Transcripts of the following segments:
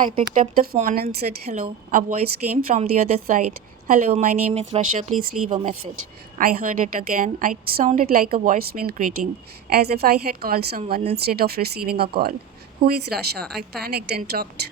I picked up the phone and said hello. A voice came from the other side. Hello, my name is Russia. Please leave a message. I heard it again. It sounded like a voicemail greeting, as if I had called someone instead of receiving a call. Who is Russia? I panicked and dropped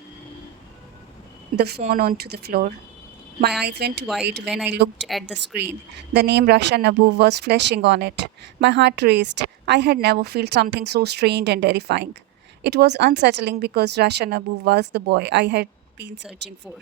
the phone onto the floor. My eyes went wide when I looked at the screen. The name Russia Nabu was flashing on it. My heart raced. I had never felt something so strange and terrifying. It was unsettling because Russia Nabu was the boy I had been searching for.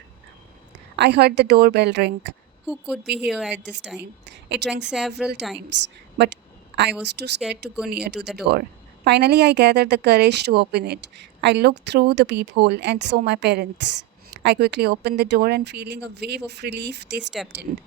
I heard the doorbell ring. Who could be here at this time? It rang several times, but I was too scared to go near to the door. Finally, I gathered the courage to open it. I looked through the peephole and saw my parents. I quickly opened the door and, feeling a wave of relief, they stepped in.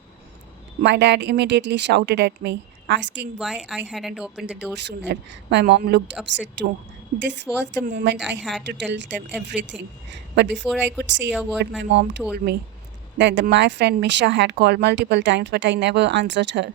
My dad immediately shouted at me, asking why I hadn't opened the door sooner. My mom looked upset too. This was the moment I had to tell them everything. But before I could say a word, my mom told me that my friend Misha had called multiple times, but I never answered her.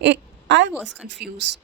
It, I was confused.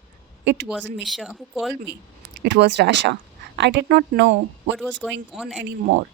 It wasn't Misha who called me, it was Rasha. I did not know what was going on anymore.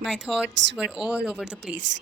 My thoughts were all over the place.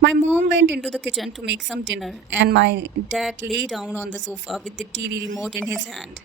My mom went into the kitchen to make some dinner, and my dad lay down on the sofa with the TV remote in his hand.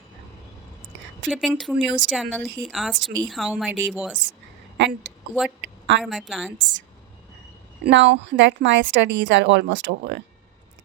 Flipping through news channel, he asked me how my day was and what are my plans now that my studies are almost over.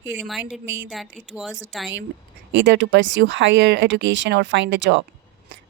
He reminded me that it was a time either to pursue higher education or find a job.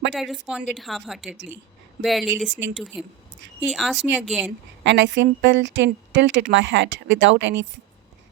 But I responded half heartedly, barely listening to him. He asked me again, and I simply tilted my head without any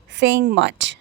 saying much,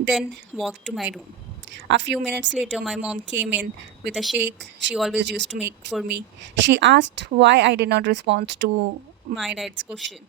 then walked to my room. A few minutes later, my mom came in with a shake she always used to make for me. She asked why I did not respond to my dad's question.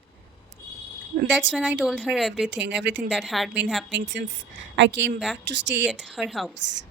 That's when I told her everything that had been happening since I came back to stay at her house.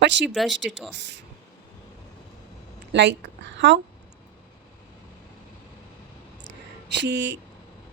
But she brushed it off. Like, how? She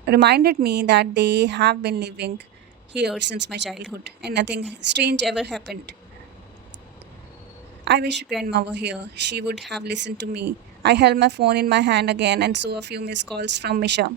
reminded me that they have been living here since my childhood and nothing strange ever happened. I wish grandma were here. She would have listened to me. I held my phone in my hand again and saw a few missed calls from Misha.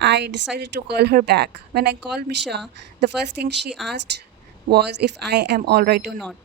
I decided to call her back. When I called Misha, the first thing she asked was if I am alright or not.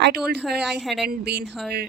I told her I hadn't been her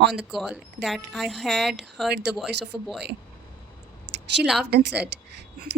on the call, that I had heard the voice of a boy. She laughed and said,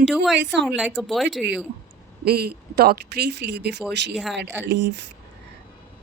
do I sound like a boy to you? We talked briefly before she had a leave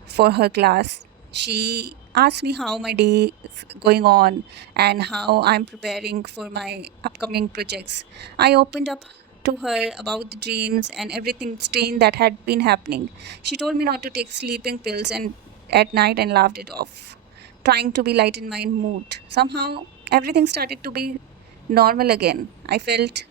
for her class. She asked me how my day is going on and how I'm preparing for my upcoming projects. I opened up to her about the dreams and everything strange that had been happening. She told me not to take sleeping pills and at night and laughed it off, trying to be light in my mood. Somehow everything started to be normal again. I felt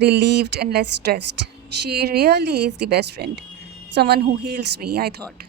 relieved and less stressed. She really is the best friend. Someone who heals me, I thought.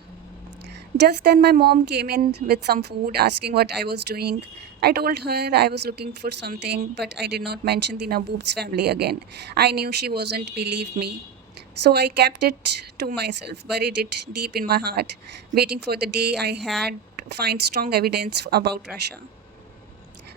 Just then, my mom came in with some food, asking what I was doing. I told her I was looking for something, but I did not mention the Naboob's family again. I knew she wasn't believe me. So I kept it to myself, buried it deep in my heart, waiting for the day I had find strong evidence about Russia.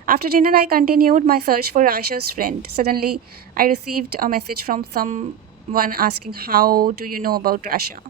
After dinner, I continued my search for Rasha's friend. Suddenly, I received a message from someone asking, how do you know about Rasha?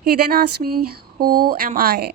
He then asked me, who am I?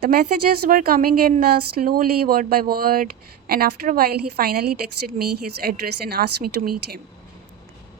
The messages were coming in slowly, word by word, and after a while, he finally texted me his address and asked me to meet him.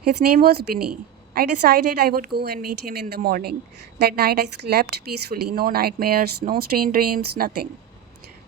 His name was Binny. I decided I would go and meet him in the morning. That night, I slept peacefully, no nightmares, no strange dreams, nothing.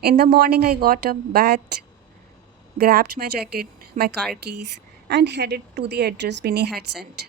In the morning, I got up, bathed, grabbed my jacket, my car keys, and headed to the address Binny had sent.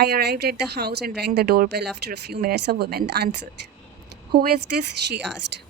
I arrived at the house and rang the doorbell. After a few minutes, a woman answered. Who is this? She asked.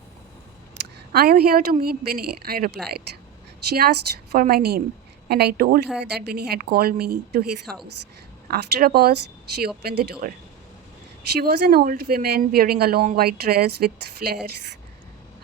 I am here to meet Binny, I replied. She asked for my name, and I told her that Binny had called me to his house. After a pause, she opened the door. She was an old woman wearing a long white dress with flares.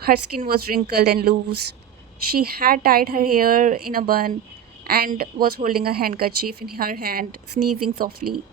Her skin was wrinkled and loose. She had tied her hair in a bun and was holding a handkerchief in her hand, sneezing softly.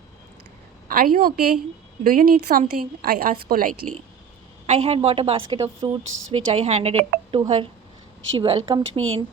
Are you okay? Do you need something? I asked politely. I had bought a basket of fruits which I handed it to her. She welcomed me in.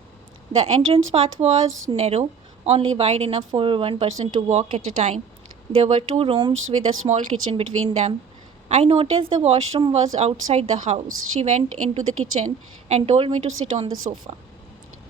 The entrance path was narrow, only wide enough for one person to walk at a time. There were two rooms with a small kitchen between them. I noticed the washroom was outside the house. She went into the kitchen and told me to sit on the sofa.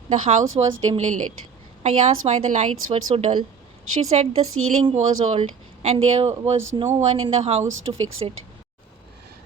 The house was dimly lit. I asked why the lights were so dull. She said the ceiling was old and there was no one in the house to fix it.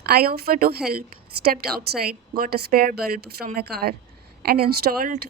I offered to help, stepped outside, got a spare bulb from my car, and installed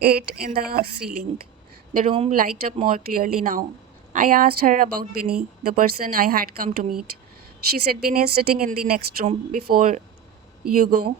it in the ceiling. The room lighted up more clearly now. I asked her about Binny, the person I had come to meet. She said Binny is sitting in the next room. Before you go,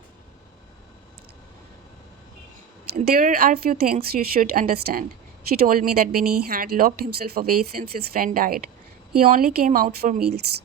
there are a few things you should understand. She told me that Binny had locked himself away since his friend died. He only came out for meals.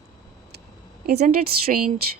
Isn't it strange?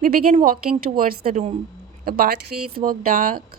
We began walking towards the room. The pathways were dark.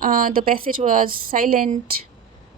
The passage was silent.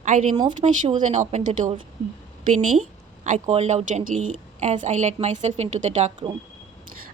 I removed my shoes and opened the door. Binny, I called out gently as I let myself into the dark room.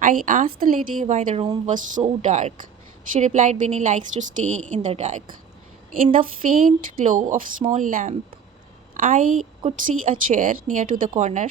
I asked the lady why the room was so dark. She replied Binny likes to stay in the dark. In the faint glow of small lamp, I could see a chair near to the corner.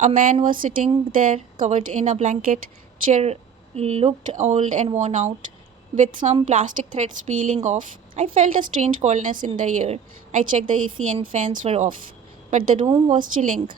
A man was sitting there covered in a blanket. Chair looked old and worn out, with some plastic threads peeling off. I felt a strange coldness in the air. I checked the AC and fans were off, but the room was chilling,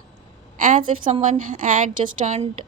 as if someone had just turned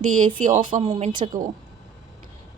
the AC off a moment ago.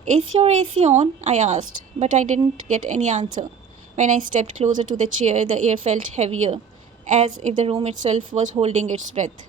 Is your AC on? I asked, but I didn't get any answer. When I stepped closer to the chair, the air felt heavier, as if the room itself was holding its breath.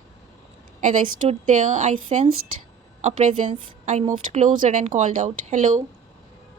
As I stood there, I sensed a presence. I moved closer and called out, "Hello."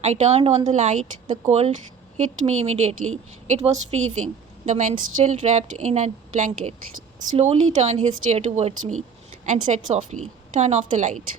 I turned on the light. The cold hit me immediately. It was freezing. The man, still wrapped in a blanket, slowly turned his chair towards me and said softly, "Turn off the light."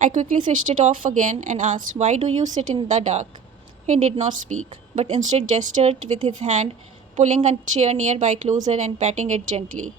I quickly switched it off again and asked, "Why do you sit in the dark?" He did not speak, but instead gestured with his hand, pulling a chair nearby closer and patting it gently.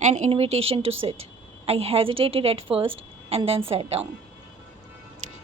An invitation to sit. I hesitated at first and then sat down.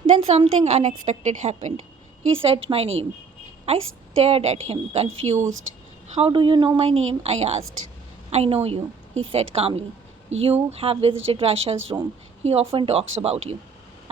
Then something unexpected happened. He said my name. I stared at him, confused. "How do you know my name?" I asked. "I know you," he said calmly. "You have visited Rasha's room. He often talks about you."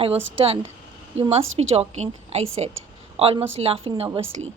I was stunned. "You must be joking," I said, almost laughing nervously.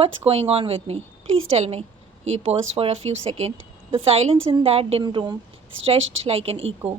"What's going on with me? Please tell me." He paused for a few seconds. The silence in that dim room stretched like an echo.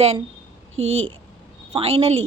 Then he finally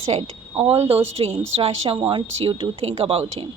said, "All those dreams, Rasha wants you to think about him."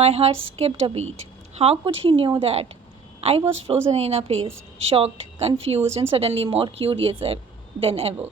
My heart skipped a beat. How could he know that? I was frozen in a place, shocked, confused, and suddenly more curious than ever.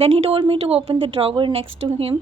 Then he told me to open the drawer next to him.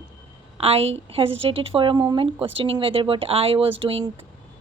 I hesitated for a moment, questioning whether what I was doing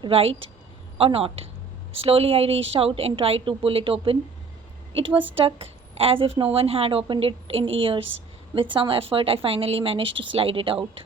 right or not. Slowly, I reached out and tried to pull it open. It was stuck, as if no one had opened it in years. With some effort, I finally managed to slide it out.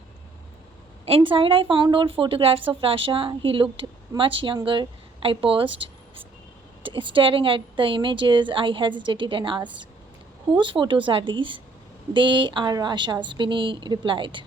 Inside, I found old photographs of Rasha. He looked much younger. I paused, staring at the images. I hesitated and asked, "Whose photos are these?" "They are Rasha's," Binny replied.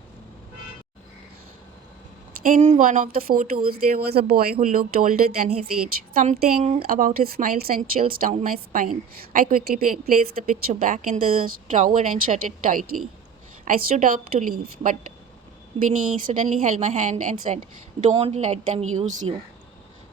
In one of the photos, there was a boy who looked older than his age. Something about his smile sent chills down my spine. I quickly placed the picture back in the drawer and shut it tightly. I stood up to leave, but Binny suddenly held my hand and said, "Don't let them use you."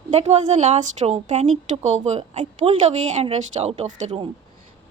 That was the last straw. Panic took over. I pulled away and rushed out of the room.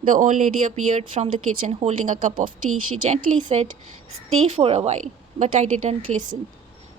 The old lady appeared from the kitchen holding a cup of tea. She gently said, "Stay for a while." But I didn't listen.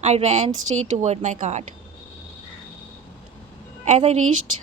I ran straight toward my cart. As I reached,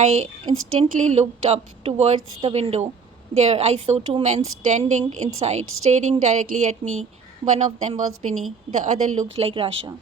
I instantly looked up towards the window. There I saw two men standing inside, staring directly at me. One of them was Binny, the other looked like Rasha.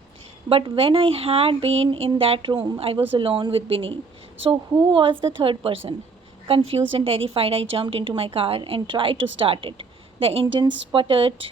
But when I had been in that room, I was alone with Binny. So who was the third person? Confused and terrified, I jumped into my car and tried to start it. The engine sputtered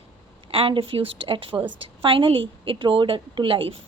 and refused at first. Finally, it roared to life.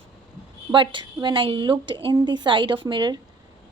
But when I looked in the side of mirror,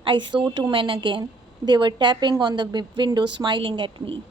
I saw two men again. They were tapping on the window, smiling at me.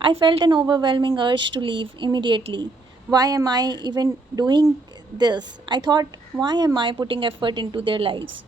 I felt an overwhelming urge to leave immediately. Why am I even doing this? I thought, why am I putting effort into their lives?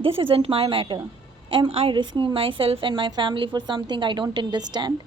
This isn't my matter. Am I risking myself and my family for something I don't understand?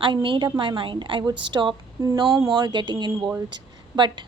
I made up my mind I would stop, no more getting involved. But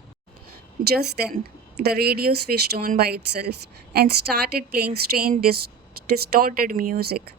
just then, the radio switched on by itself and started playing strange, distorted music.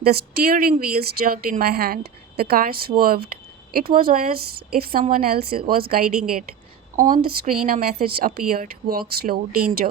The steering wheels jerked in my hand. The car swerved. It was as if someone else was guiding it. On the screen, a message appeared: walk slow, danger.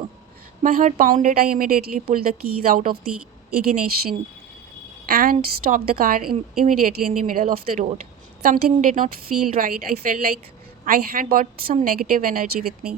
My heart pounded. I immediately pulled the keys out of the ignition and stopped the car immediately in the middle of the road. Something did not feel right. I felt like I had brought some negative energy with me.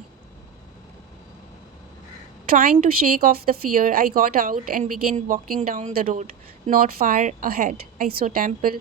Trying to shake off the fear, I got out and began walking down the road. Not far ahead, I saw temple.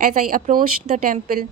As I approached the temple,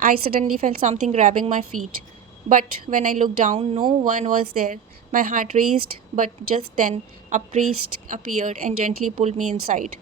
I suddenly felt something grabbing my feet. But when I looked down, no one was there. My heart raced, but just then a priest appeared and gently pulled me inside.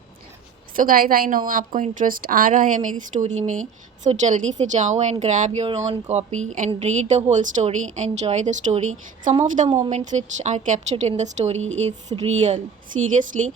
So guys I know आपको interest आ रहा है मेरी story में so जल्दी से जाओ and grab your own copy and read the whole story enjoy the story some of the moments which are captured in the story is real seriously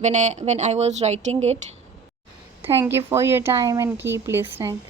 when I was writing it. Thank you for your time and keep listening.